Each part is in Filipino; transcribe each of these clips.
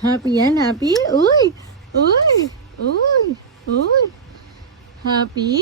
Happy yan, happy? Uy! Uy! Uy! Uy! Happy?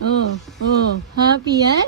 Oh, oh. Happy yan?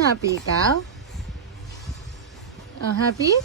Happy ikaw? Oh, happy?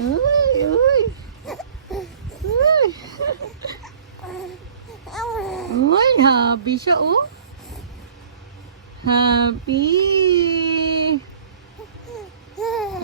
Uy! Uy! Uy! Uy! Happy siya, oh. Happy!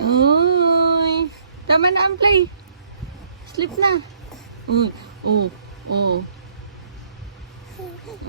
Uy! Tama na ang play. Sleep na. Uy! Oh! Oh!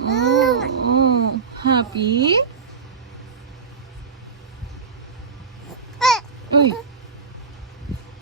Oh! Oh! Happy? Uy!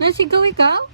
Nasigaw ikaw?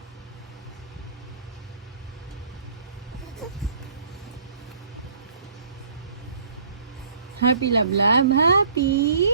Happy love love, happy.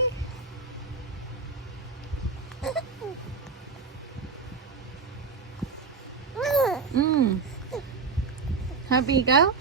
Happy ikaw?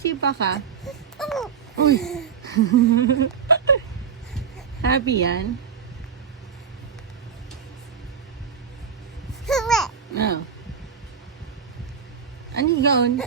Sipa ka? Uy. Happy yan? Oh. Ano yun?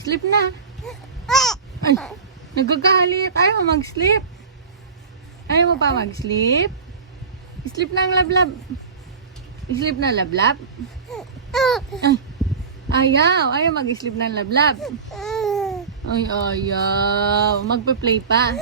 Sleep na. Ay, nagagalit. Ayaw mo mag-sleep. Ayaw mo pa mag-sleep? Sleep na ang lablab. Sleep na lablab. Ay, ayaw mag-sleep na ang lablab. Ay, ayaw. Magpe-play pa.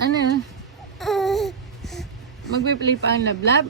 Ano? Magpe-play pa ang lablab?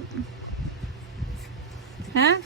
Ha?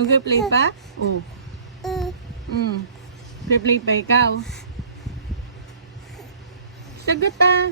Magpe-play pa? Oh. Magpe-play pa ikaw? Sagot ah.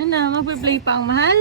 Ano, magpe-play pa ang mahal?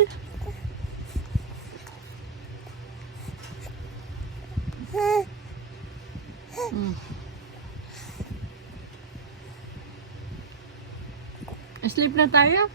Sleep na tayo?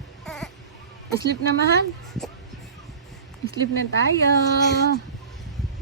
Sleep na mahal? Sleep na tayo.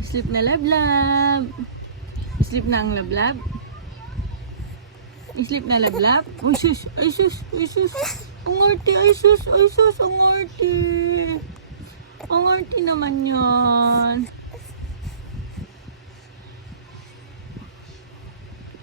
Sleep na lablab. Sleep na ang lablab. Sleep na lablab. Uy sus, ay sus, ay sus. Ang arti, ay sus, ang arti. Ang arti naman yan.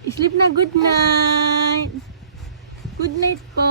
Sleep na, good night. Good night po.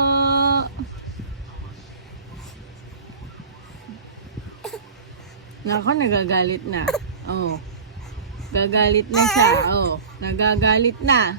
Nako, nagagalit na. Oh. Gagalit na siya. Oh, nagagalit na.